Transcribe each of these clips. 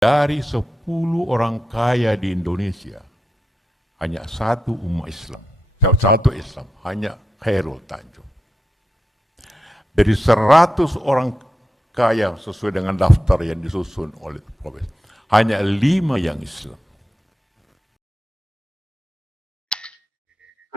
Dari 10 orang kaya di Indonesia, hanya satu umat Islam. Satu Islam, hanya Khairul Tanjung. Dari 100 orang kaya sesuai dengan daftar yang disusun oleh Profesor, hanya 5 yang Islam.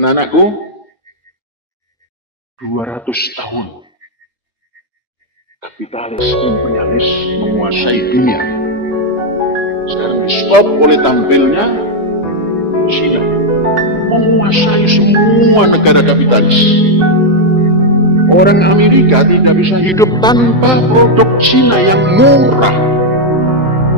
Anak-anakku, 200 tahun kapitalis imperialis menguasai dunia. Sekarang di-stop oleh tampilnya China menguasai semua negara kapitalis. Orang Amerika tidak bisa hidup tanpa produk China yang murah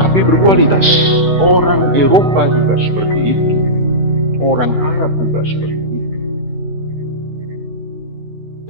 tapi berkualitas. Orang Eropa juga seperti itu. Orang Arab juga seperti itu.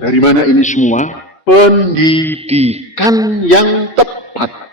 Dari mana ini semua? Pendidikan yang tepat.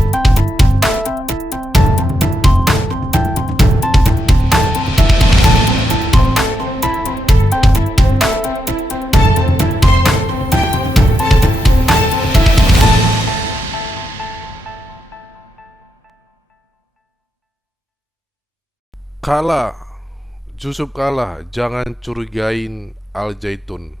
Yusuf Kala, jangan curigain Al-Zaitun.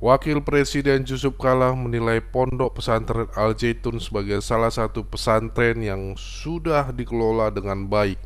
Wakil Presiden Yusuf Kala menilai pondok pesantren Al-Zaitun sebagai salah satu pesantren yang sudah dikelola dengan baik,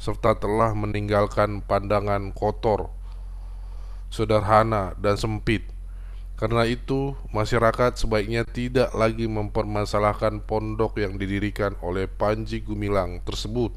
serta telah meninggalkan pandangan kotor, sederhana, dan sempit. Karena itu, masyarakat sebaiknya tidak lagi mempermasalahkan pondok yang didirikan oleh Panji Gumilang tersebut.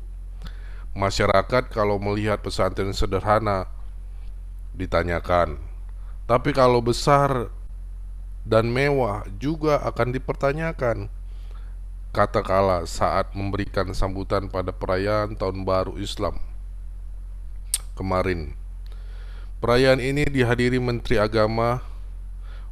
Masyarakat kalau melihat pesantren sederhana ditanyakan, tapi kalau besar dan mewah juga akan dipertanyakan, kata Kala saat memberikan sambutan pada perayaan Tahun Baru Islam kemarin. Perayaan ini dihadiri Menteri Agama,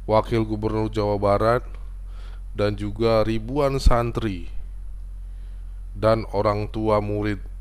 Wakil Gubernur Jawa Barat, dan juga ribuan santri dan orang tua murid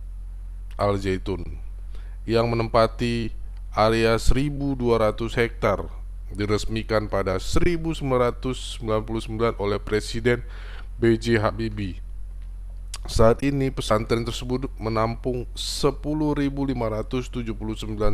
Al-Zaitun yang menempati area 1.200 hektar diresmikan pada 1999 oleh Presiden B.J. Habibie. Saat ini pesantren tersebut menampung 10.579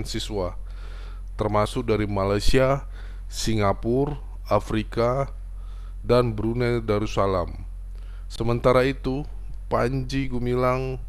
siswa, termasuk dari Malaysia, Singapura, Afrika, dan Brunei Darussalam. Sementara itu, Panji Gumilang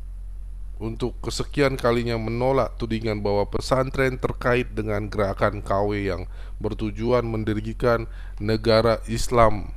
untuk kesekian kalinya menolak tudingan bahwa pesantren terkait dengan gerakan KW yang bertujuan mendirikan negara Islam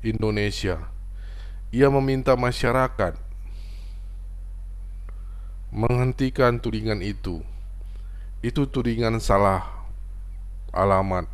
Indonesia. Ia meminta masyarakat menghentikan tudingan itu. Itu tudingan salah alamat.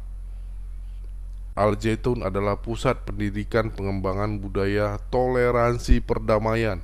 Al-Zaitun adalah pusat pendidikan pengembangan budaya toleransi perdamaian,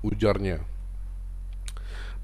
ujarnya.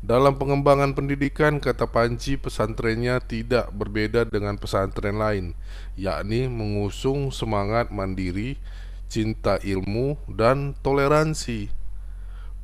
Dalam pengembangan pendidikan, kata Panji, pesantrennya tidak berbeda dengan pesantren lain, yakni mengusung semangat mandiri, cinta ilmu, dan toleransi.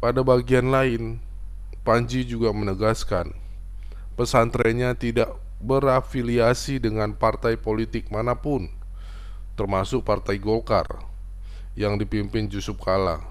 Pada bagian lain, Panji juga menegaskan, pesantrennya tidak berafiliasi dengan partai politik manapun, termasuk Partai Golkar yang dipimpin Yusuf Kala.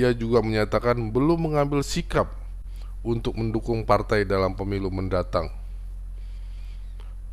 Ia juga menyatakan belum mengambil sikap untuk mendukung partai dalam pemilu mendatang.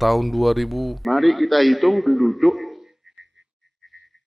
Tahun 2000, mari kita hitung penduduk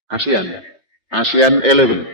ASEAN 11,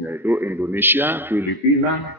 yaitu Indonesia, Filipina,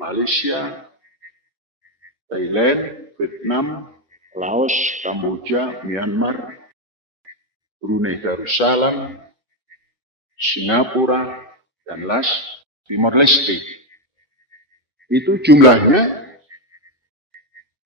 Malaysia, Thailand, Vietnam, Laos, Kamboja, Myanmar, Brunei Darussalam, Singapura, dan Timor Leste. Itu jumlahnya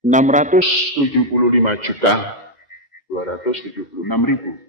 675.276.000.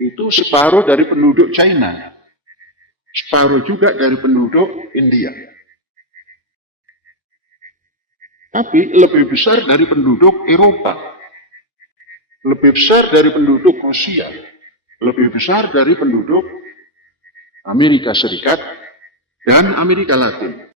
Itu separuh dari penduduk China, separuh juga dari penduduk India. Tapi lebih besar dari penduduk Eropa, lebih besar dari penduduk Rusia, lebih besar dari penduduk Amerika Serikat dan Amerika Latin.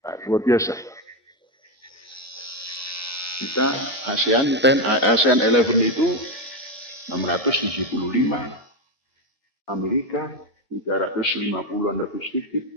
Nah, luar biasa. Kita ASEAN 11 itu 675, Amerika 350-an lebih sedikit,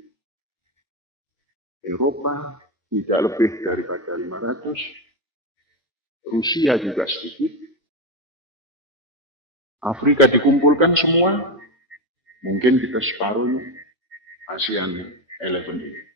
Eropa tidak lebih daripada 500, Rusia juga sedikit, Afrika dikumpulkan semua, mungkin kita separuh ASEAN 11 ini.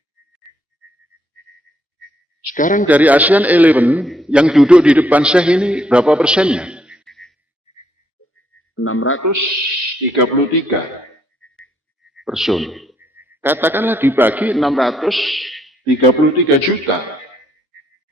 Sekarang dari ASEAN 11 yang duduk di depan Syekh ini berapa persennya? 633 %. Katakanlah dibagi 633 juta.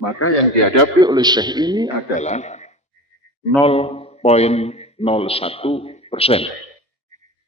Maka yang dihadapi oleh Syekh ini adalah 0,01%.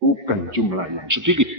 Bukan jumlah yang sedikit.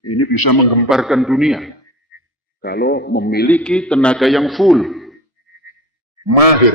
Ini bisa menggemparkan dunia. Kalau memiliki tenaga yang full, mahir.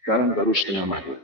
Sekarang baru setengah mahir.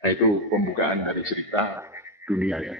Nah, itu pembukaan dari cerita dunia ya.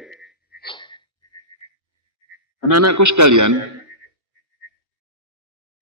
Anak-anakku sekalian,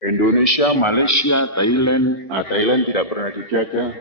Indonesia, Malaysia, Thailand tidak pernah dijajah,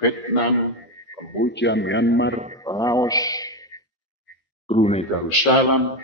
Vietnam, Kamboja, Myanmar, Laos, Brunei Darussalam,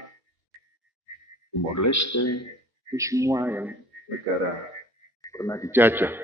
Timor Leste, itu semua yang negara pernah dijajah.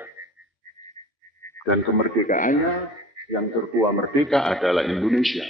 Dan kemerdekaannya yang tertua merdeka adalah Indonesia.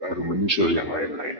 Baru menyusul yang lain-lain.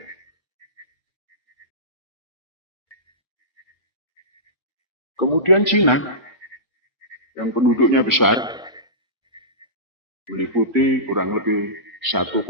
Kemudian Cina, yang penduduknya besar, meliputi kurang lebih 1,3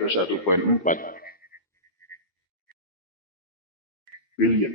atau 1,4 billion.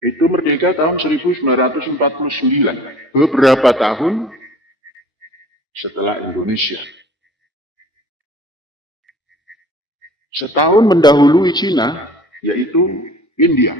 Itu merdeka tahun 1949, beberapa tahun setelah Indonesia. Setahun mendahului Cina, yaitu India.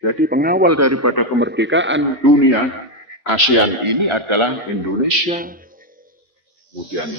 Jadi pengawal daripada kemerdekaan dunia ASEAN ini adalah Indonesia, kemudian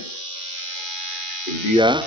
India,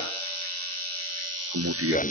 kemudian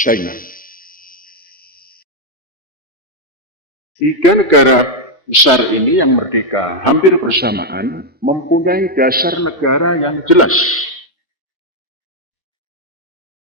China. 3 negara besar ini yang merdeka hampir bersamaan mempunyai dasar negara yang jelas.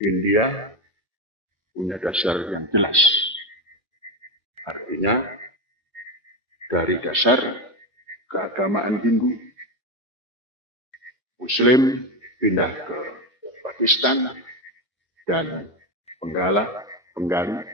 India punya dasar yang jelas. Artinya dari dasar keagamaan Hindu, Muslim pindah ke Pakistan dan Bengali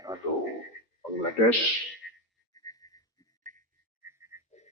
atau Bangladesh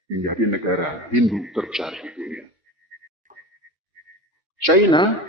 menjadi negara Hindu terbesar di dunia. China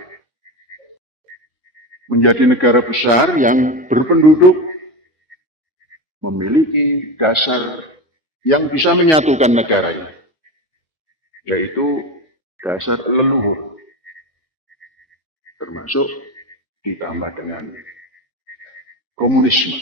menjadi negara besar yang berpenduduk, memiliki dasar yang bisa menyatukan negaranya, yaitu dasar leluhur, termasuk ditambah dengan komunisme.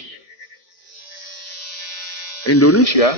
Indonesia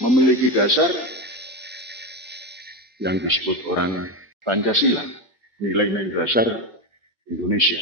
memiliki dasar yang disebut orang Pancasila, nilai-nilai dasar Indonesia.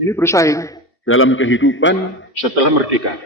Ini bersaing dalam kehidupan setelah merdeka.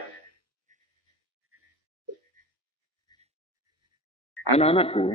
Anak-anakku,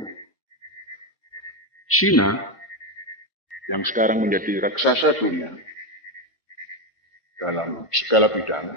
Cina yang sekarang menjadi raksasa dunia dalam segala bidang,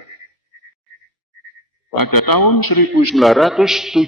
pada tahun 1970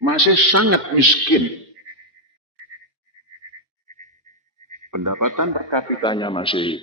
masih sangat miskin. Pendapatan per kapitanya masih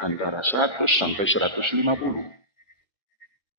antara 100 sampai 150.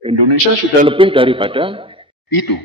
Indonesia sudah lebih daripada itu.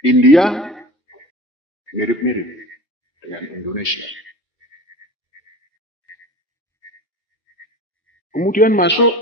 India mirip-mirip dengan Indonesia. Kemudian masuk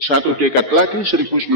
satu dekad lagi, 1980,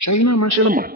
China masih lemah.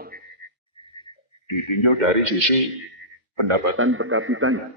Ditinjau dari sisi pendapatan per kapitanya.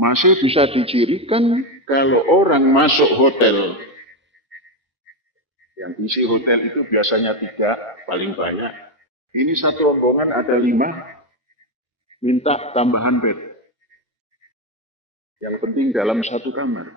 Masih bisa dicirikan kalau orang masuk hotel, yang isi hotel itu biasanya 3, paling banyak. Ini satu rombongan ada 5, minta tambahan bed. Yang penting dalam satu kamar.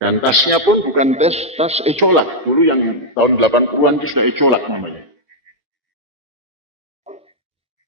Dan tasnya pun bukan tas ecolak. Dulu yang tahun 80-an itu sudah ecolak namanya.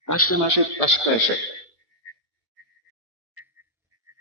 Tasnya masih tas kresek.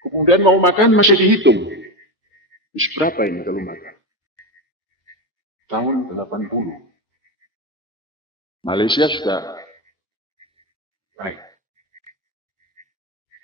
Kemudian mau makan masih dihitung. Terus berapa ini kalau makan? Tahun 80. Malaysia sudah naik.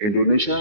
Indonesia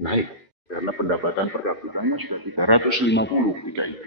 naik. Karena pendapatan per kapitanya sudah 350 ketika itu.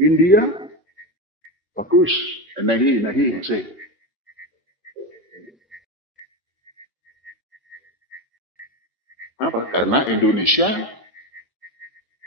India, bagus. Naik masih. Apa? Karena Indonesia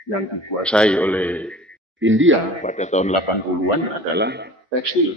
yang dikuasai oleh India pada tahun 80-an adalah tekstil.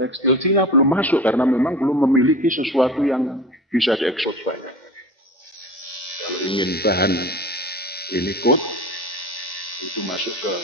Tekstil Cina belum masuk karena memang belum memiliki sesuatu yang bisa diekspor banyak. Kalau ingin bahan ini kot, itu masuk ke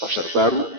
pasar baru,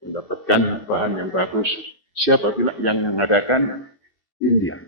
mendapatkan bahan yang bagus. Siapa bilang yang mengadakan? India.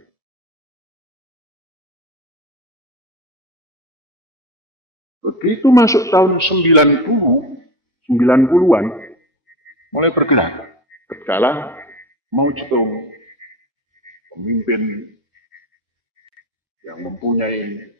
Begitu masuk tahun 90-an, mulai bergerak. Tatkala Mao Zedong, pemimpin yang mempunyai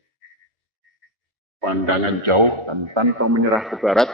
pandangan jauh dan tanpa menyerah ke barat,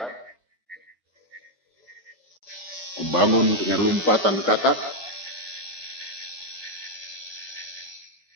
membangun dengan lompatan katak,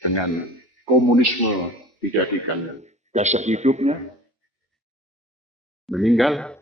dengan komunisme dijadikan dasar hidupnya, meninggal,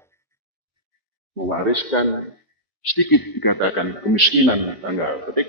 mewariskan sedikit dikatakan kemiskinan tanggal petik,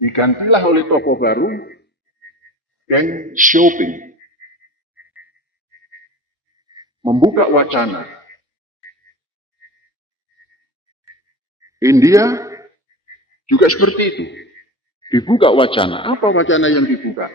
digantilah oleh tokoh baru, Deng Xiaoping, membuka wacana. India juga seperti itu, dibuka wacana. Apa wacana yang dibuka?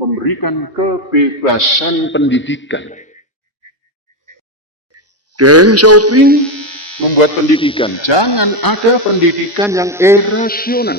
Memberikan kebebasan pendidikan. Deng Xiaoping membuat pendidikan. Jangan ada pendidikan yang irasional.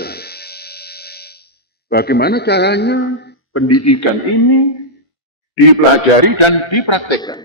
Bagaimana caranya pendidikan ini dipelajari dan dipraktekkan?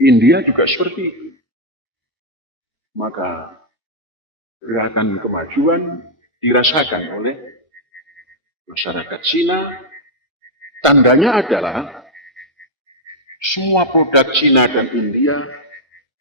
India juga seperti itu. Maka gerakan kemajuan dirasakan oleh masyarakat Cina. Tandanya adalah semua produk Cina dan India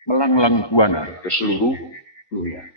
melanglang buana ke seluruh dunia,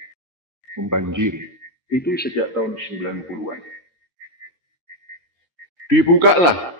membanjiri. Itu sejak tahun 90-an. Dibukalah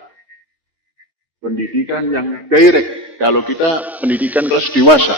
pendidikan yang direct. Kalau kita pendidikan kelas dewasa.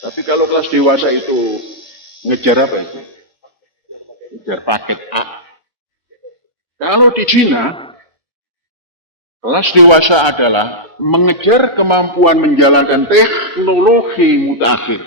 Tapi kalau kelas dewasa itu ngejar apa itu? Ngejar paket A. Kalau di Cina, kelas dewasa adalah mengejar kemampuan menjalankan teknologi mutakhir.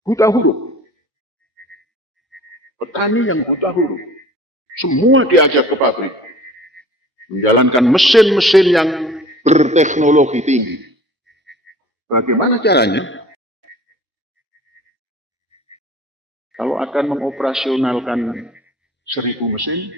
Buta huruf. Petani yang buta huruf. Semua diajak ke pabrik. Menjalankan mesin-mesin yang berteknologi tinggi. Bagaimana caranya? Kalau akan mengoperasionalkan 1000 mesin,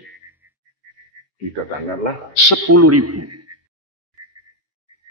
didatangkanlah 10.000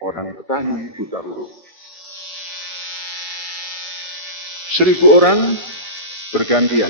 orang petani buta huruf. 1000 orang bergantian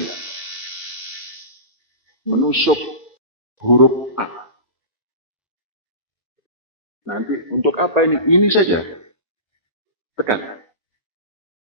menusuk huruf A. Nanti untuk apa ini? Ini saja. Tekan.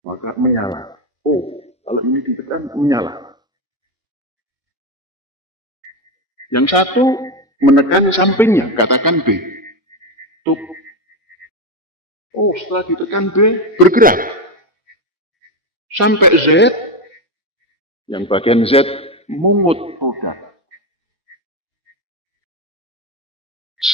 Maka menyala. Oh, kalau ini ditekan, menyala. Yang satu menekan sampingnya, katakan B. Tuk. Oh, setelah ditekan B, bergerak. Sampai Z, yang bagian Z mungut roda.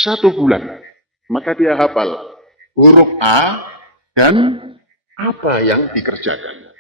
1 bulan. Maka dia hafal huruf A dan apa yang dikerjakan.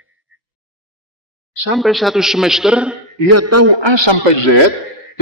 Sampai satu semester, dia tahu A sampai Z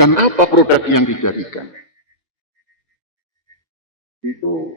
dan apa produk yang dijadikan. Itu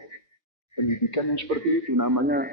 pendidikan yang seperti itu namanya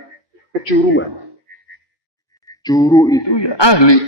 kejuruan. Juru itu ya ahli,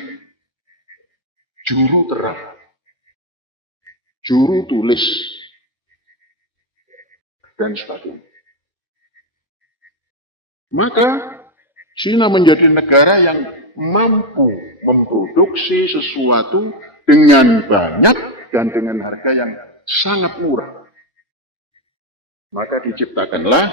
juru terang, juru tulis, dan sebagainya. Maka Cina menjadi negara yang mampu memproduksi sesuatu dengan banyak dan dengan harga yang sangat murah. Maka diciptakanlah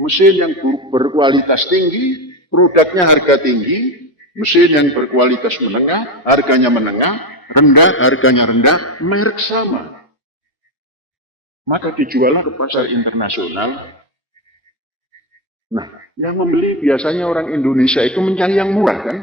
mesin yang berkualitas tinggi, produknya harga tinggi, mesin yang berkualitas menengah, harganya menengah, rendah, harganya rendah, merek sama. Maka dijuallah ke pasar internasional. Nah, yang membeli biasanya orang Indonesia itu mencari yang murah kan?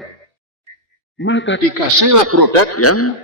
Maka dikasihlah produk yang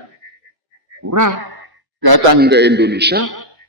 murah. Datang ke Indonesia,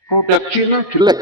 produk Cina jelek.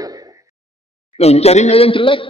Yang carinya yang jelek.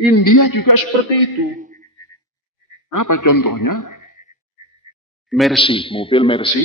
India juga seperti itu. Apa contohnya? Mercy, mobil Mercy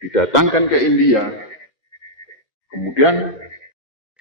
didatangkan ke India. Kemudian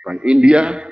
Bank India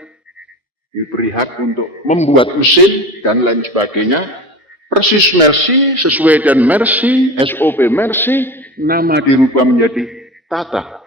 diberi hak untuk membuat mesin dan lain sebagainya. Persis Mercy, sesuai dengan Mercy, SOP Mercy, nama dirubah menjadi Tata.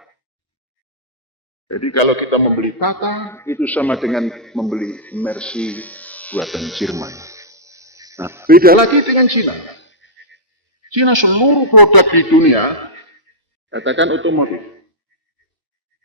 Jadi kalau kita membeli Tata, itu sama dengan membeli Mercy buatan Jerman. Nah, beda lagi dengan Cina. Cina seluruh produk di dunia, katakan otomotif,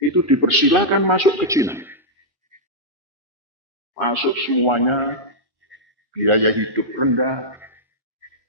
itu dipersilakan masuk ke Cina. Masuk semuanya, biaya hidup rendah,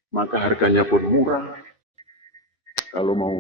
maka harganya pun murah. Kalau mau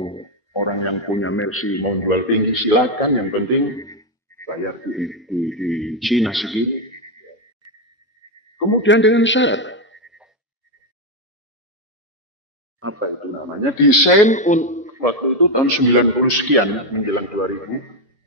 orang yang punya Mercy mau jual tinggi silakan, yang penting bayar di Cina segitu. Kemudian dengan syarat, apa itu namanya, desain waktu itu tahun 90 sekian menjelang 2000,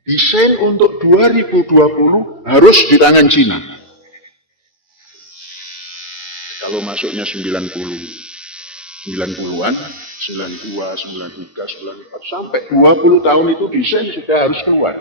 desain untuk 2020 harus di tangan Cina. Kalau masuknya 90-an, 92, 93, 94, sampai 20 tahun itu desain sudah harus keluar.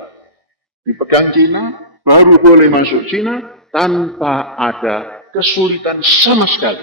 Dipegang Cina, baru boleh masuk Cina tanpa ada kesulitan sama sekali.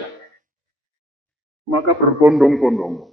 Maka berbondong-bondong.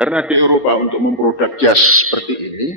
Karena di Eropa untuk memproduk jas seperti ini,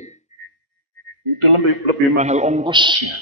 itu lebih mahal ongkosnya.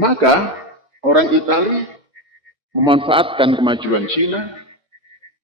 Maka orang Italia memanfaatkan kemajuan Cina,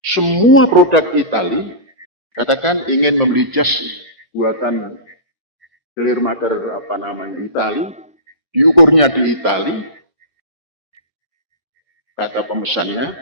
semua produk Italia, katakan ingin membeli jas buatan Clearmaker apa namanya Italia, diukurnya di Italia, kata pemesannya,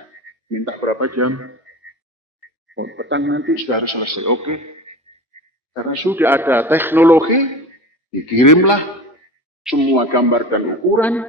minta berapa jam? Oh, petang nanti sudah harus selesai. Oke. Karena sudah ada teknologi, dikirimlah semua gambar dan ukuran.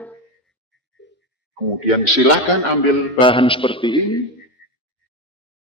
Kemudian silakan ambil bahan seperti ini.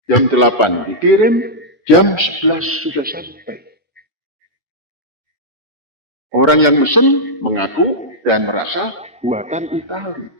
Jam 8 dikirim, jam 11 sudah sampai. Orang yang mesen mengaku dan merasa buatan Italia.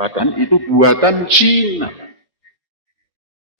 Padahal itu buatan Cina.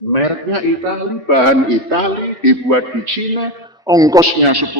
Mereknya Italia, bahan Italia, dibuat di Cina, ongkosnya 10.000,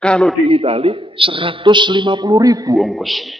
kalau di Italia 150.000 ongkosnya.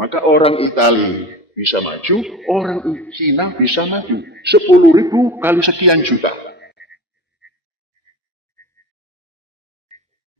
Maka orang Italia bisa maju, orang Cina bisa maju. 10.000 kali sekian juta.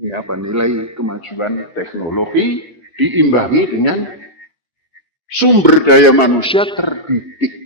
Ini apa nilai kemajuan teknologi diimbangi dengan sumber daya manusia terdidik.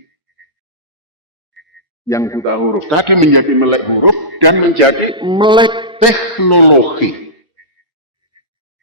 Yang buta huruf tadi menjadi melek huruf dan menjadi melek teknologi.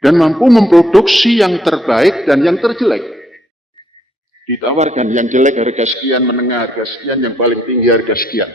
Dan mampu memproduksi yang terbaik dan yang terjelek. Ditawarkan yang jelek harga sekian, menengah harga sekian, yang paling tinggi harga sekian.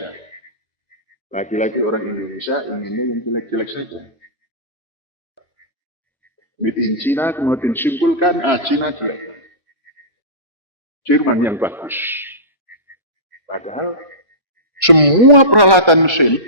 Lagi-lagi orang Indonesia inginnya yang jelek-jelek saja. Made in China kemudian simpulkan, China jelek. Jerman yang bagus. Padahal semua peralatan mesin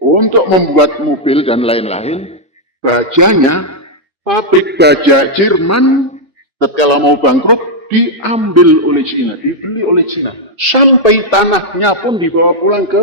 untuk membuat mobil dan lain-lain, bajanya, pabrik baja Jerman tatkala mau bangkrut diambil oleh Cina, dibeli oleh Cina. Sampai tanahnya pun dibawa pulang ke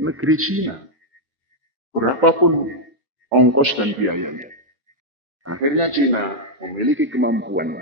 negeri Cina. Berapapun ongkos dan biayanya. Akhirnya Cina memiliki kemampuan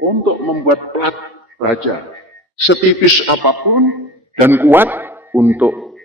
untuk membuat plat baja setipis apapun dan kuat untuk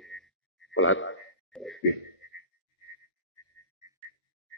plat.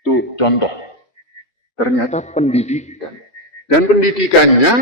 Itu contoh. Ternyata pendidikan. Dan pendidikannya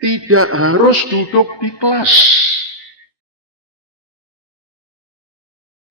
tidak harus duduk di kelas.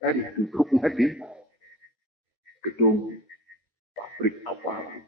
Tadi duduknya di gedung pabrik apa.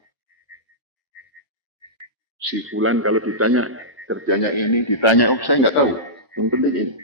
Si Fulan kalau ditanya kerjanya ini, ditanya, oh saya nggak tahu. Yang penting ini.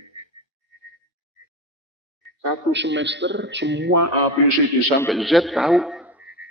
Satu semester semua A, B, C, D sampai Z tahu.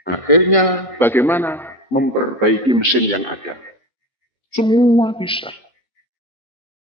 Akhirnya bagaimana memperbaiki mesin yang ada. Semua bisa.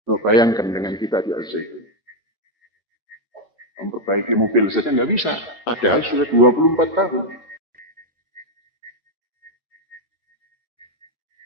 Nah, bayangkan dengan kita di Al-Zaitun. Memperbaiki mobil saja nggak bisa. Padahal sudah 24 tahun.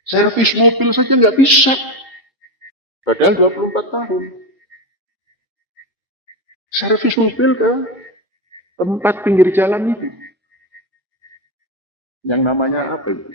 Servis mobil saja nggak bisa. Padahal 24 tahun. Servis mobil ke tempat pinggir jalan itu. Yang namanya apa itu?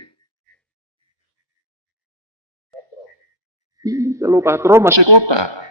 Kalau Patro masih kota.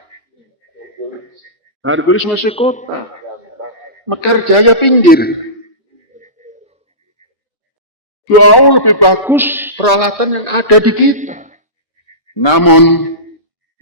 Hercules masih kota. Mekar Jaya pinggir. Jauh lebih bagus peralatan yang ada di kita. Namun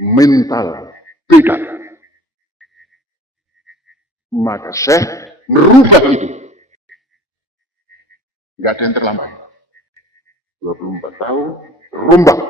mental beda. Maka saya merubah itu. Nggak ada yang terlambat. 24 tahun, rombak.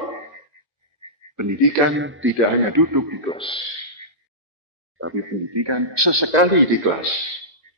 Pendidikan tidak hanya duduk di kelas. Tapi pendidikan sesekali di kelas.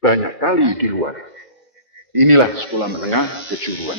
Banyak kali di luar. Inilah sekolah menengah kejuruan.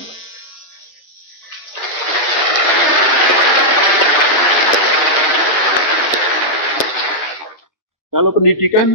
Kalau pendidikan,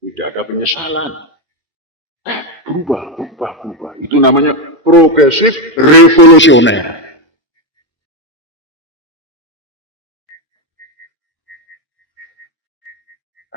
tidak ada penyesalan. Berubah. Itu namanya progresif revolusioner.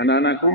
Anak-anakku,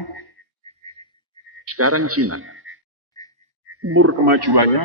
sekarang Cina, umur kemajuannya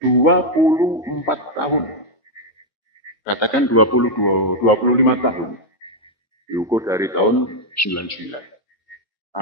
24 tahun. Katakan 25 tahun. Diukur dari tahun 98.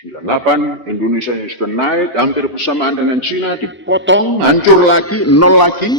98, Indonesia yang sudah naik, hampir bersamaan dengan Cina, dipotong, hancur lagi, nol lagi.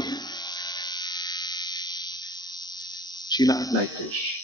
Cina naik terus.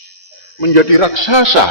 Menjadi raksasa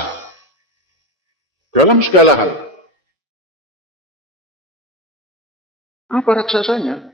dalam segala hal. Apa raksasanya?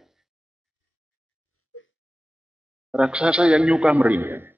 Raksasa yang nyuka merinding.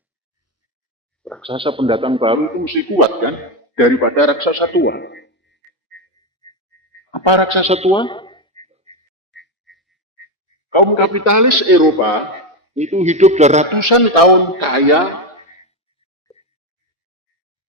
Raksasa pendatang baru itu mesti kuat kan? Daripada raksasa tua. Apa raksasa tua? Kaum kapitalis Eropa itu hidup ratusan tahun kaya.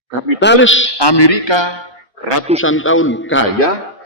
Kapitalis Amerika ratusan tahun kaya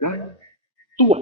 dan tua.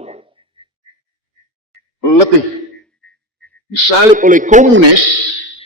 Letih. Disalib oleh komunis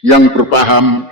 yang berpaham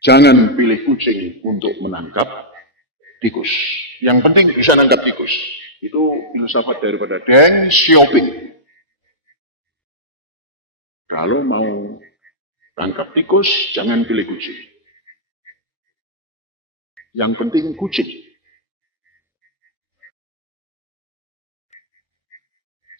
jangan pilih kucing untuk menangkap tikus. Yang penting bisa nangkap tikus. Itu filsafat daripada Deng Xiaoping. Kalau mau tangkap tikus, jangan pilih kucing. Yang penting kucing.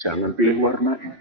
Jangan pilih warnanya.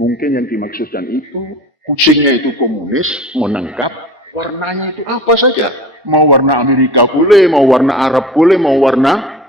Mungkin yang dimaksudkan itu, kucingnya itu komunis, mau nangkap, warnanya itu apa saja. Mau warna Amerika boleh, mau warna Arab boleh, mau warna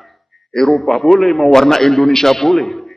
Eropa boleh, mau warna Indonesia boleh.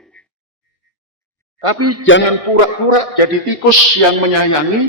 Tapi jangan pura-pura jadi tikus yang menyayangi,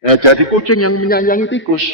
jadi kucing yang menyayangi tikus.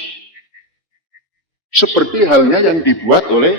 Seperti halnya yang dibuat oleh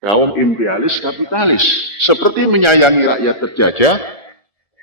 kaum imperialis kapitalis. Seperti menyayangi rakyat terjajah,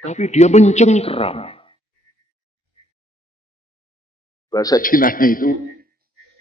tapi dia mencengkeram. Bahasa Cinanya itu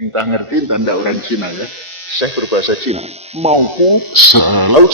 entah ngerti, entah enggak orang Cina ya. Saya berbahasa Cina. Mauku selalu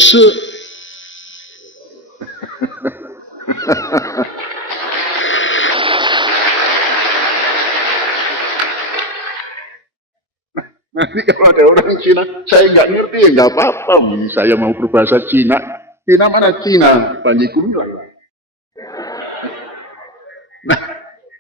nanti kalau ada orang Cina, saya nggak ngerti ya nggak apa-apa. Saya mau berbahasa Cina. Cina mana Cina? Panji Gumilang. Nah,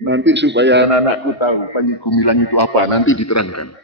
nanti supaya anak-anakku tahu Panji Gumilang itu apa, nanti diterangkan.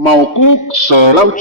Mauku selalu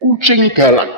kucing galak.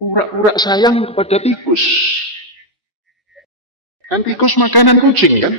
Urak-urak sayang kepada tikus. Kan tikus makanan kucing kan?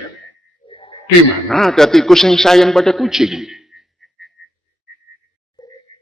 Di mana ada tikus yang sayang pada kucing?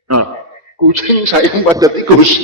Nah, kucing sayang pada tikus.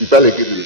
Dibalik gitu.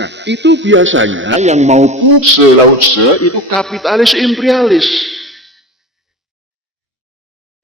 Nah, itu biasanya yang mau puse lause itu kapitalis imperialis.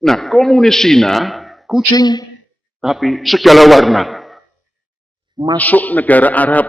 Nah, komunis Cina, kucing, tapi segala warna. Masuk negara Arab,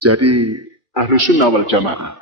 jadi Ahlus Sunnah wal Jamaah.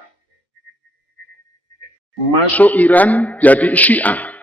Masuk Iran, jadi Syiah.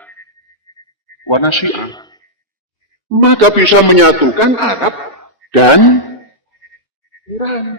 Warna Syiah. Maka bisa menyatukan Arab dan Iran.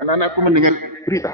Anak-anakku mendengar berita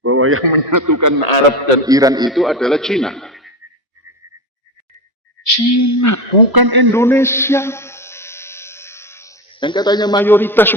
bahwa yang menyatukan Arab dan Iran itu adalah Cina. Cina, bukan Indonesia. Yang katanya mayoritas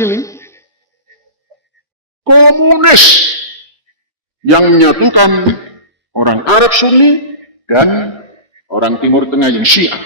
ini komunis yang menyatukan orang Arab Sunni dan orang Timur Tengah yang Syiah,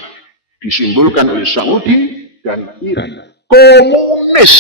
disimbolkan oleh Saudi dan Iran. Komunis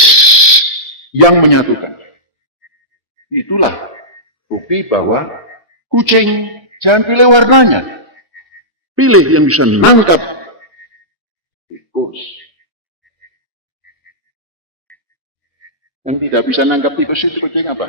yang menyatukan. Itulah bukti bahwa kucing jangan pilih warnanya. Pilih yang bisa nangkap tikus. Yang tidak bisa nangkap tikus itu kucing apa?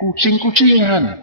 Kucing-kucingan.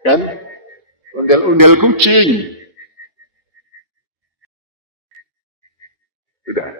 Kan? Undel-undel kucing. Sudah,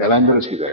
jalan terus kita.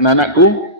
Anak-anakku,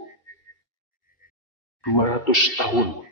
200 tahun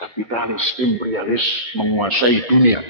kapitalis imperialis menguasai dunia.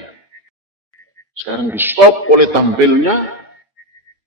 Sekarang di stop oleh tampilnya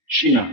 Cina.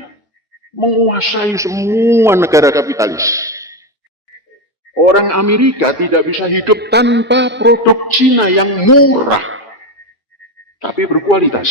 Menguasai semua negara kapitalis. Orang Amerika tidak bisa hidup tanpa produk Cina yang murah, tapi berkualitas.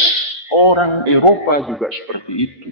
Orang Eropa juga seperti itu.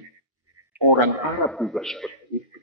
Orang Arab juga seperti itu.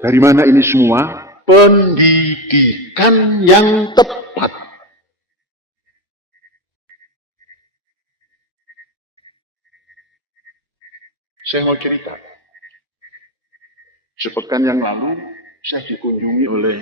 Dari mana ini semua? Pendidikan yang tepat. Saya mau cerita. Sepekan yang lalu, saya dikunjungi oleh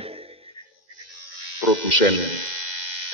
produsen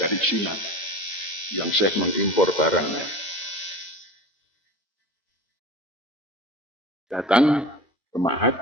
dari Cina yang saya mengimpor barangnya. Datang ke Mahat,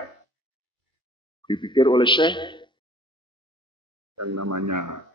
dipikir oleh saya yang namanya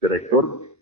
direktur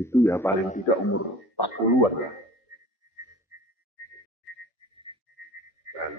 itu ya paling tidak umur 40-an ya. Dan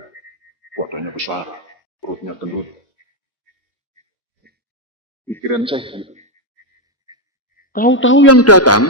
badannya besar, perutnya gendut. Pikiran saya gitu. Tahu-tahu yang datang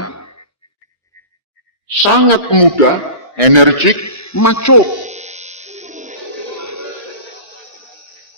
sangat muda, energik, maco.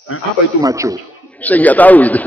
Apa itu maco? Saya nggak tahu itu.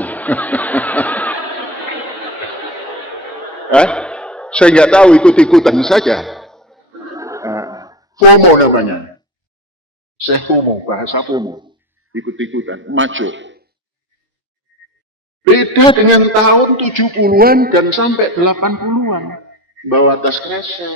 Saya nggak tahu, ikut-ikutan saja. FOMO namanya. Saya FOMO, bahasa FOMO. Ikut-ikutan, maco. Beda dengan tahun 70-an dan sampai 80-an. Bawa tas kresek,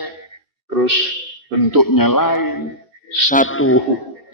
terus bentuknya lain.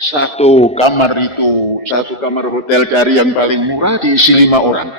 Satu kamar itu, satu kamar hotel dari yang paling murah diisi 5 orang.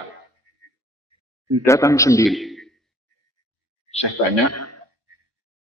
Datang sendiri. Saya tanya,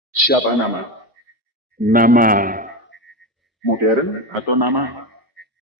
siapa nama? Nama modern atau nama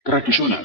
tradisional?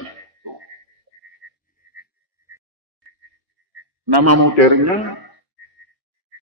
Nama modernnya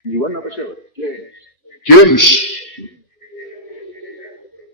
Iwan apa siapa? James.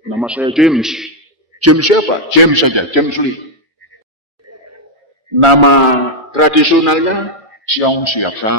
Nama saya James. James siapa? James saja, James Lee. Nama tradisionalnya Xiong Xiaosha.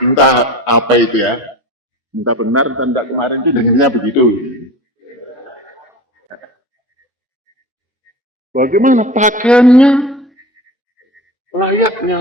Entah apa itu ya. Entah benar, entah tidak, kemarin itu dengarnya begitu. Bagaimana pakaiannya layaknya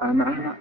anak-anak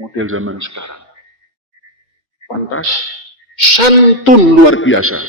model zaman sekarang. Pantas, santun luar biasa.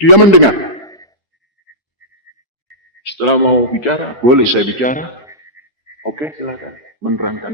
Dia mendengar. Setelah mau bicara, boleh saya bicara? Oke, silakan. Menerangkan.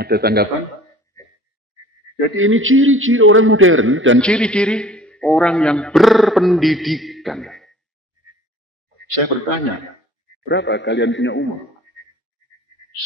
Ada tanggapan? Jadi ini ciri-ciri orang modern dan ciri-ciri orang yang berpendidikan. Saya bertanya, berapa kalian punya umur?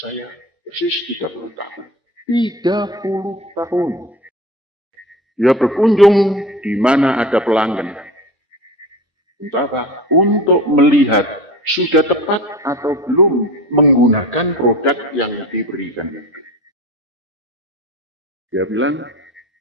Saya persis 30 tahun. 30 tahun. Dia berkunjung di mana ada pelanggan. Untuk apa? Untuk melihat sudah tepat atau belum menggunakan produk yang diberikan. Dia bilang,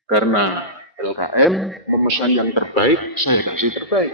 karena LKM memesan yang terbaik, saya kasih terbaik.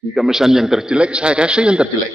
Jika memesan yang terjelek, saya kasih yang terjelek.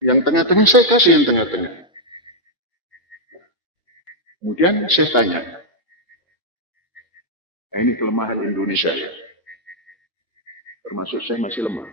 Yang tengah-tengah, saya kasih yang tengah-tengah. Kemudian saya tanya, nah ini kelemahan Indonesia ya. Termasuk saya masih lemah.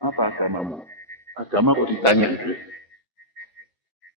Apa agamamu? Agama kok ditanya gitu.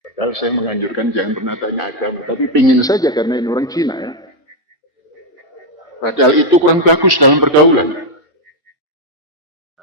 Padahal saya menganjurkan jangan pernah tanya agama, tapi pingin saja karena ini orang Cina ya. Padahal itu kurang bagus dalam pergaulan.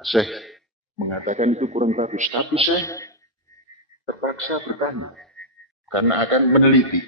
Saya mengatakan itu kurang bagus, tapi saya terpaksa bertanya karena akan meneliti.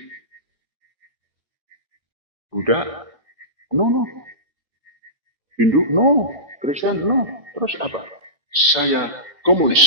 Buddha? No. Hindu? No. Kristen? No. Terus apa? Saya komunis.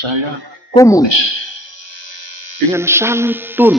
Saya komunis. Dengan santun.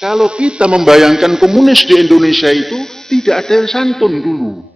Kalau kita membayangkan komunis di Indonesia itu tidak ada yang santun dulu.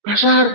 Kasar.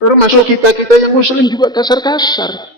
Termasuk kita-kita yang muslim juga kasar-kasar.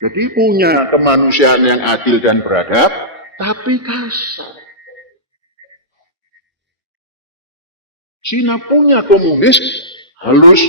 Jadi punya kemanusiaan yang adil dan beradab, tapi kasar. Cina punya komunis, halus,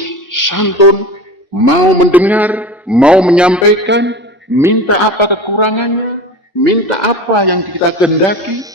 santun, mau mendengar, mau menyampaikan, minta apa kekurangannya, minta apa yang kita kehendaki.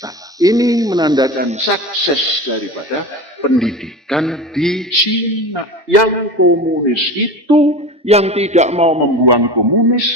Nah, ini menandakan sukses daripada pendidikan di Cina. Yang komunis itu yang tidak mau membuang komunis,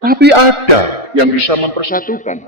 tapi ada yang bisa mempersatukan,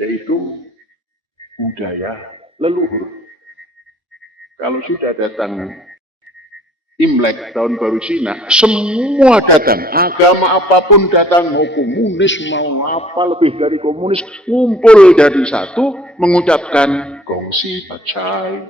yaitu budaya leluhur. Kalau sudah datang Imlek tahun baru Cina, semua datang, agama apapun datang, mau komunis, mau apa lebih dari komunis, ngumpul dari satu, mengucapkan gongsi pacai,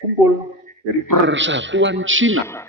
kumpul dari persatuan Cina.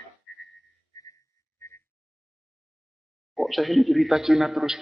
Kok saya ini cerita Cina terus?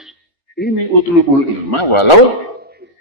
Ini utlubul ilma walau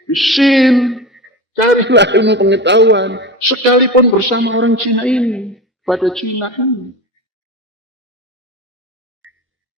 bisin. Carilah ilmu pengetahuan, sekalipun bersama orang Cina ini, pada Cina ini.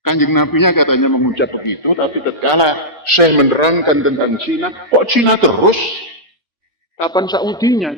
Kanjeng Nabi-nya katanya mengucap begitu, tapi tatkala saya menerangkan tentang Cina, kok Cina terus? Kapan Saudinya?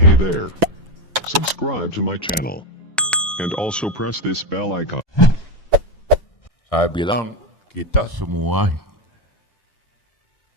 Hey there, subscribe to my channel, and also press this bell icon. Saya bilang, kita semua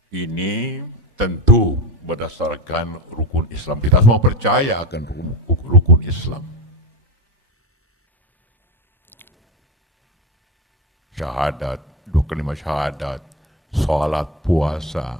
ini tentu berdasarkan rukun Islam. Kita semua percaya akan rukun Islam. Syahadat, 2 kalimat syahadat, salat, puasa,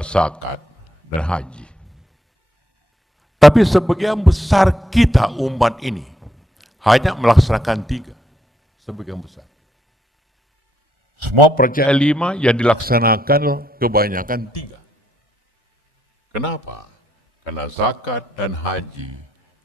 zakat, dan haji. Tapi sebagian besar kita umat ini hanya melaksanakan 3 sebagian besar. Semua percaya 5 yang dilaksanakan kebanyakan 3. Kenapa? Karena zakat dan haji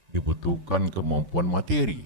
dibutuhkan kemampuan materi.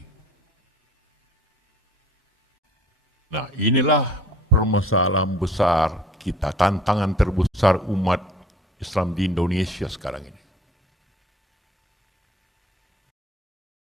Nah, inilah permasalahan besar kita, tantangan terbesar umat Islam di Indonesia sekarang ini.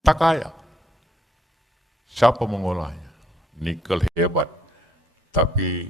Tak kaya. Siapa mengolahnya? Nikel hebat, tapi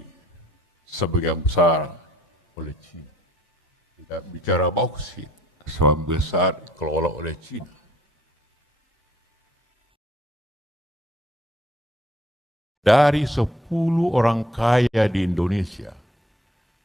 sebagian besar oleh China. Kita bicara bauksit, sebagian besar dikelola oleh China. Dari 10 orang kaya di Indonesia,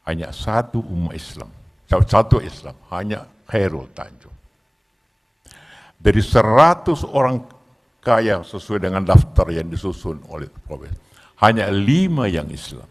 hanya 1 umat Islam, satu Islam, hanya Khairul Tanjung. Dari 100 orang kaya sesuai dengan daftar yang disusun oleh Provinsi, hanya 5 yang Islam.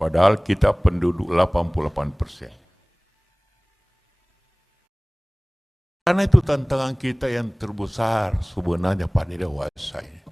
Padahal kita penduduk 88%. Karena itu tantangan kita yang terbesar sebenarnya pada dewasa ini,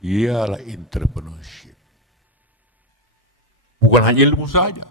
ialah entrepreneurship. Bukan hanya ilmu saja.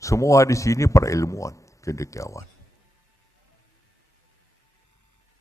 Semua di sini para ilmuwan, cendekiawan.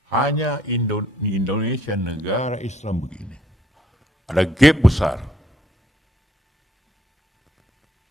Hanya Indonesia negara Islam begini. Ada gap besar.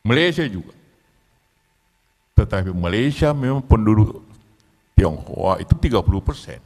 Malaysia juga. Tetapi Malaysia memang penduduk Tionghoa itu 30%.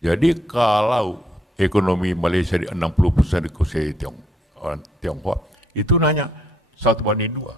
Jadi kalau ekonomi Malaysia di 60% dikuasai Tionghoa, itu hanya 1:2.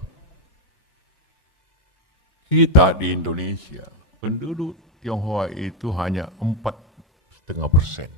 Kita di Indonesia, penduduk Tionghoa itu hanya 4,5%.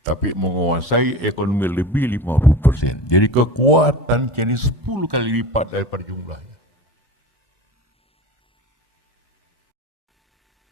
Tapi menguasai ekonomi lebih 50%. Jadi kekuatan jadi 10 kali lipat daripada jumlahnya.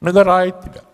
Negara lain tidak.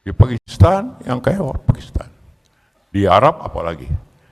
Di Pakistan yang kaya orang Pakistan. Di Arab apalagi.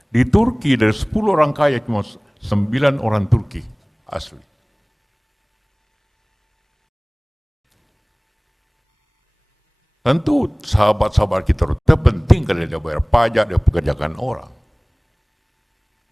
Di Turki dari 10 orang kaya cuma 9 orang Turki asli. Tentu sahabat-sahabat kita itu penting kalau dia bayar pajak, dia pekerjakan orang.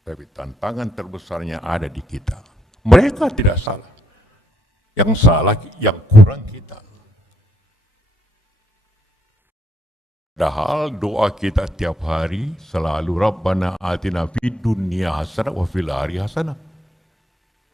Tapi tantangan terbesarnya ada di kita. Mereka tidak salah. Yang salah, yang kurang kita. Padahal doa kita tiap hari selalu Rabbana atina fid dunya hasanah wa fil akhirati hasanah.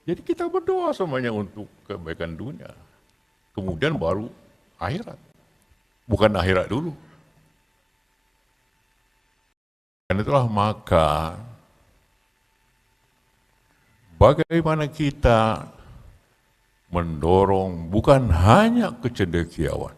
Jadi kita berdoa semuanya untuk kebaikan dunia. Kemudian baru akhirat. Bukan akhirat dulu. Dan itulah maka bagaimana kita mendorong bukan hanya kecendekiawan,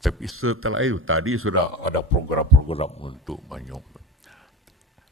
tapi setelah itu tadi sudah ada program-program untuk menyokong.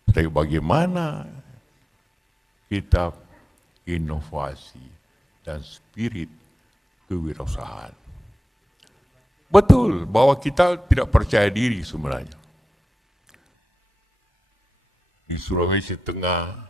Tapi bagaimana kita inovasi dan spirit kewirausahaan. Betul bahwa kita tidak percaya diri sebenarnya. Di Sulawesi Tengah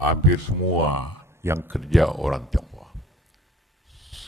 hampir semua yang kerja orang Tionghoa.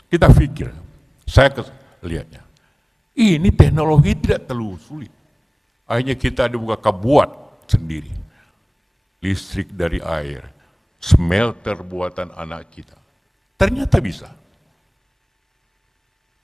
Kita pikir, saya lihatnya, ini teknologi tidak terlalu sulit. Akhirnya kita dibuka buat sendiri. Listrik dari air, smelter buatan anak kita. Ternyata bisa.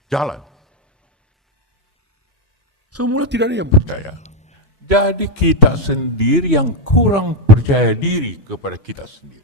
Jalan. Semula tidak ada yang percaya. Jadi kita sendiri yang kurang percaya diri kepada kita sendiri.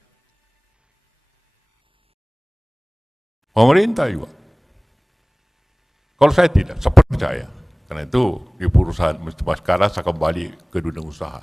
Pemerintah juga. Kalau saya tidak, saya percaya. Karena itu di perusahaan sekarang saya kembali ke dunia usaha.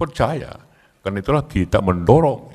Percaya. Karena itulah kita mendorong.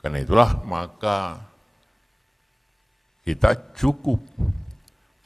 Karena itulah maka kita cukup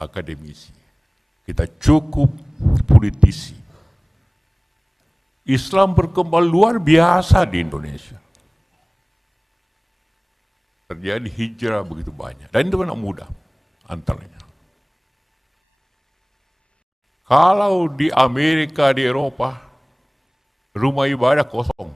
akademisi. Kita cukup politisi. Islam berkembang luar biasa di Indonesia. Terjadi hijrah begitu banyak. Dan itu anak muda antaranya. Kalau di Amerika, di Eropa, rumah ibadah kosong.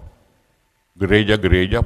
Gereja-gereja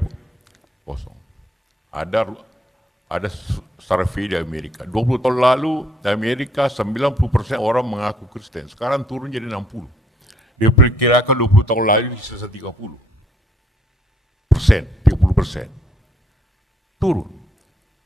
kosong. ada survei di Amerika. 20 tahun lalu di Amerika 90% orang mengaku Kristen. Sekarang turun jadi 60. Diperkirakan 20 tahun lalu bisa 30%. 30%. Turun.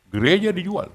Gereja dijual.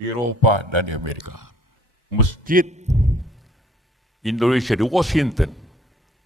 Di Eropa dan di Amerika. Masjid Indonesia di Washington,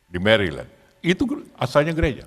di Maryland, itu asalnya gereja.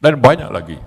Dan banyak lagi.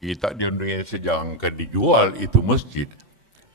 Kita di Indonesia jangankan dijual itu masjid,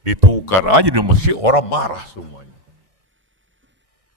ditukar aja di masjid, orang marah semuanya.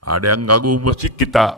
Ada yang ganggu masjid, kita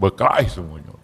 berkelahi semuanya.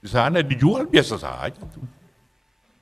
Di sana dijual biasa saja.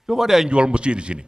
Coba ada yang jual masjid di sini.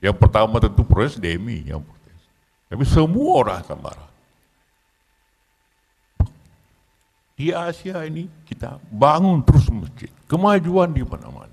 Yang pertama tentu protes DMI yang protes. Tapi semua orang akan marah. Di Asia ini kita bangun terus masjid. Kemajuan di mana-mana.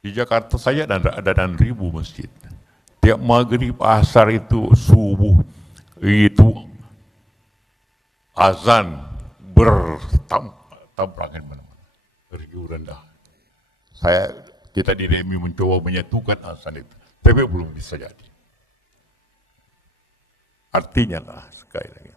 Di Jakarta saja ada 6.000 masjid. Tiap maghrib, asar itu, subuh itu azan bertabrakan mana-mana. Berjuran dah. Kita di DMI mencoba menyatukan azan itu, tapi belum bisa jadi. Artinya lah sekali lagi,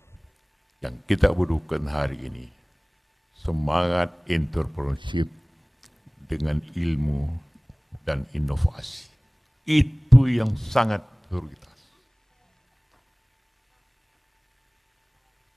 yang kita butuhkan hari ini semangat entrepreneurship dengan ilmu dan inovasi. Itu yang sangat prioritas.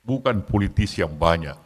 Bukan politisi yang banyak.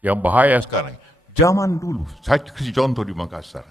Yang bahaya sekarang. Zaman dulu, saya kasih contoh di Makassar.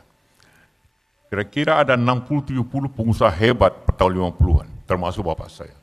Kira-kira ada 60-70 pengusaha hebat pada tahun 50-an, termasuk bapak saya.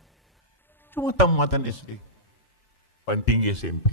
Cuma tamatan SD, paling tinggi SMP.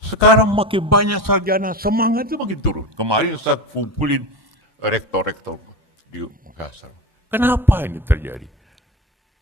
Sekarang makin banyak sarjana, semangatnya makin turun. Kemarin saya kumpulin rektor-rektor di Makassar. Kenapa ini terjadi?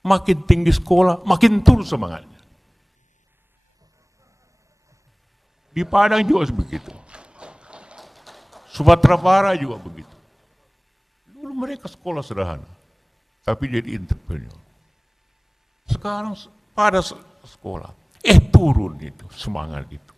Makin tinggi sekolah, makin turun semangatnya. Di Padang juga begitu. Sumatera Barat juga begitu. Dulu mereka sekolah sederhana, tapi jadi entrepreneur. Sekarang pada sekolah, turun itu, semangat itu.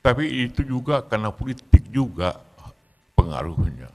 Tapi itu juga karena politik juga pengaruhnya.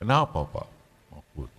Kenapa Pak Mahfud?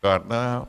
Karena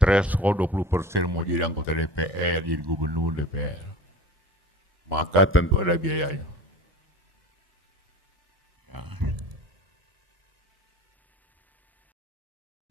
threshold 20% mau jadi anggota DPR, jadi gubernur DPR. Maka tentu ada biayanya.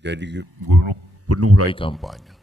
Jadi gubernur penuh lagi kampanye.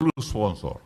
Perlu sponsor.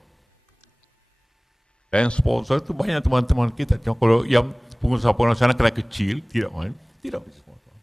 Dan sponsor itu banyak teman-teman kita. Kalau yang pengusaha-pengusaha kena kecil, tidak bisa sponsor.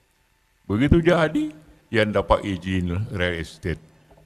Begitu jadi, yang dapat izin real estate,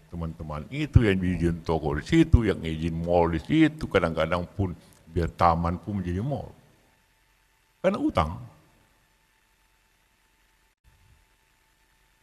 teman-teman itu yang izin toko di situ, yang izin mall di situ, kadang-kadang pun biar taman pun menjadi mall. Karena utang.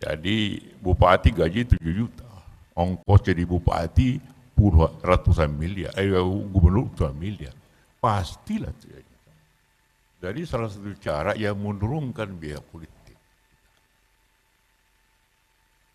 Jadi bupati gaji 7 juta. Ongkos jadi bupati ratusan miliar. Gubernur ratusan miliar. Pastilah terjadi. Jadi salah satu cara yang menurunkan biaya politik.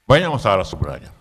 Banyak masalah sebenarnya.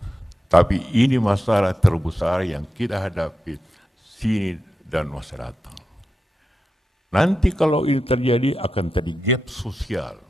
Tapi ini masalah terbesar yang kita hadapi sini dan masa datang. Nanti kalau ini terjadi akan terjadi gap sosial.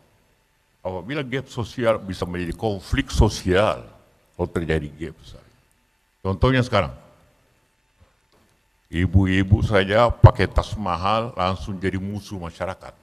Apabila gap sosial bisa menjadi konflik sosial, kalau terjadi gap besar. Contohnya sekarang, ibu-ibu saja pakai tas mahal langsung jadi musuh masyarakat.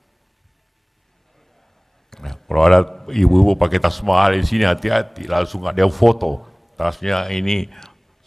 Nah, kalau ada ibu-ibu pakai tas mahal di sini hati-hati, langsung ada yang foto, tasnya ini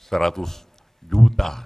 100 juta,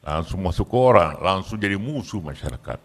langsung masuk ke orang, langsung jadi musuh masyarakat.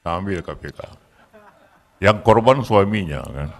Ambil KPK. Yang korban suaminya kan.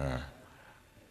Nah,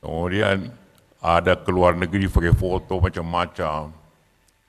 kemudian ada keluar negeri pakai foto macam-macam.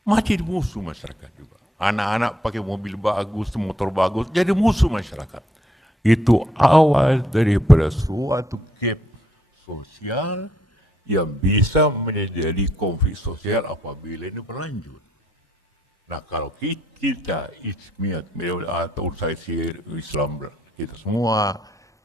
Masih musuh masyarakat juga. Anak-anak pakai mobil bagus, motor bagus, jadi musuh masyarakat. Itu awal daripada suatu gap sosial yang bisa menjadi konflik sosial apabila ini berlanjut. Nah kalau kita atau saya Islam kita semua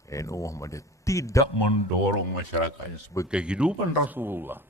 NU Muhammadiyah tidak mendorong masyarakatnya sebagai kehidupan Rasulullah,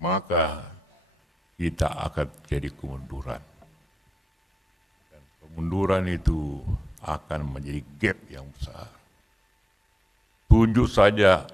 maka kita akan jadi kemunduran. Dan kemunduran itu akan menjadi gap yang besar. Tunjuk saja,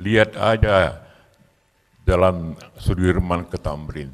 lihat aja dalam Sudirman ke Tamrin.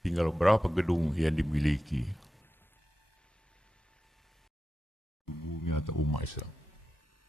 Tinggal berapa gedung yang dimiliki bumi atau umat Islam?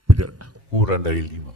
Tidak kurang dari 5.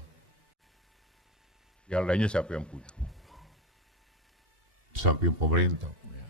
Yang lainnya siapa yang punya? Samping pemerintah punya.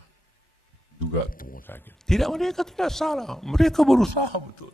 Juga pengusaha. Tidak, mereka tidak salah. Mereka berusaha betul.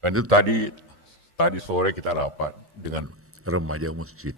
Dan itu tadi sore kita rapat dengan remaja masjid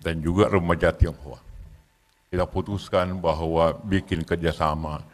dan juga remaja Tionghoa. Kita putuskan bahwa bikin kerjasama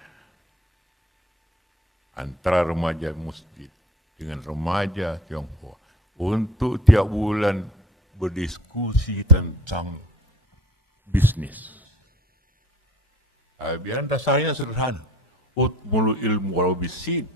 antara remaja masjid dengan remaja Tionghoa untuk tiap bulan berdiskusi tentang bisnis. Biar dasarnya sederhana. Utmulu ilmu walau bisin.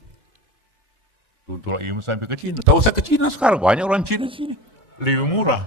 Tuntulah ilmu sampai ke Cina. Tak usah ke Cina sekarang, banyak orang Cina sini. Lebih murah.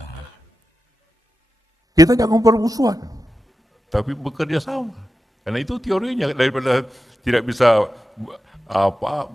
Nah, kita jangan bermusuhan, tapi bekerja sama. Karena itu teorinya, daripada tidak bisa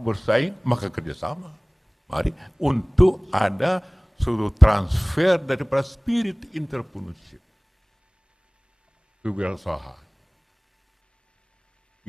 bersaing, maka kerjasama. Mari untuk ada suatu transfer daripada spirit entrepreneurship. Kewirausahaan.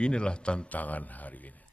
Inilah tantangan hari ini.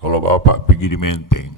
Kalau Bapak pergi di Menteng,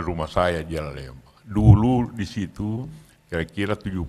rumah saya Jalan Lembang. Dulu di situ kira-kira 70%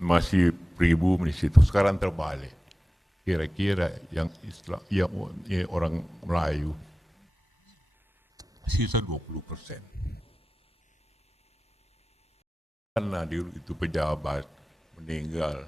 masih pribumi di situ. Sekarang terbalik. Kira-kira yang Islam, yang orang Melayu sisa 20%. Karena itu pejabat meninggal,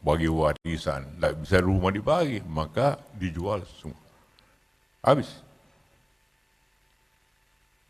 bagi warisan, tidak bisa rumah dibagi, maka dijual semua. Habis.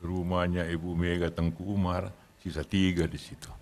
Rumahnya Ibu Mega Tengku Umar, sisa 3 di situ.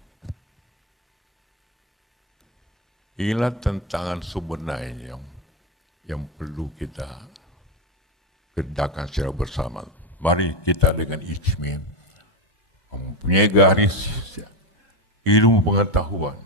Inilah tantangan sebenarnya yang perlu kita kerjakan secara bersama. Mari kita dengan ijmi mempunyai garis ilmu pengetahuan.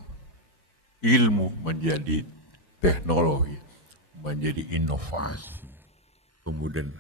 Ilmu menjadi teknologi, menjadi inovasi, kemudian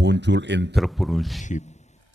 muncul entrepreneurship.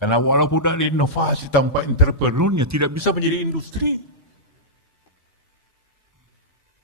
Karena walaupun ada inovasi tanpa entrepreneurnya tidak bisa menjadi industri.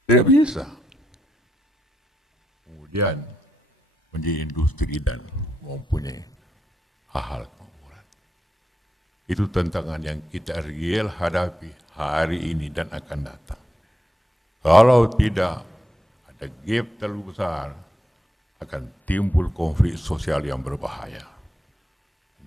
Tidak bisa. Kemudian menjadi industri dan mempunyai hal-hal kemampuan. Itu tantangan yang kita real hadapi hari ini dan akan datang. Kalau tidak ada gap terlalu besar, akan timbul konflik sosial yang berbahaya.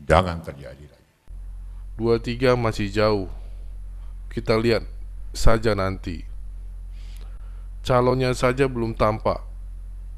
Jangan terjadi lagi. 23 masih jauh. Kita lihat saja nanti. Calonnya saja belum tampak,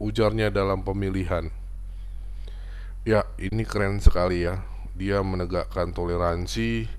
ujarnya dalam pemilihan. Ya, ini keren sekali ya. Dia menegakkan toleransi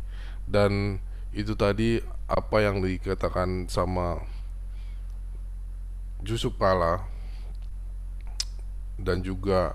dan itu tadi apa yang dikatakan sama Yusuf Kala dan juga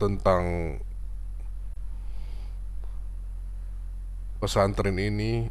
tentang pesantren ini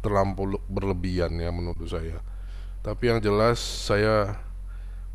terlampau berlebihan ya menurut saya. Tapi yang jelas saya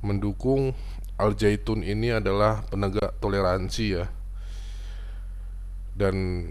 mendukung Al Zaitun ini adalah penegak toleransi ya. Dan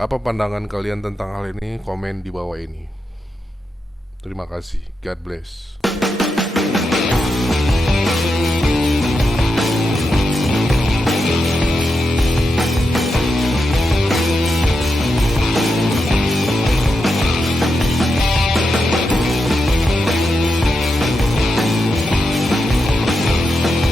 apa pandangan kalian tentang hal ini? Komen di bawah ini. Terima kasih. God bless.